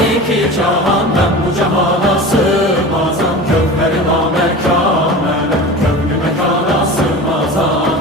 iki cahan ben bu cahana sığmazam. Kökleri namekâmele, köklü mekana sığmazam.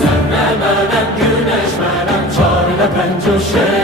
Zerre menem, güneş menem, çar ile pencuşe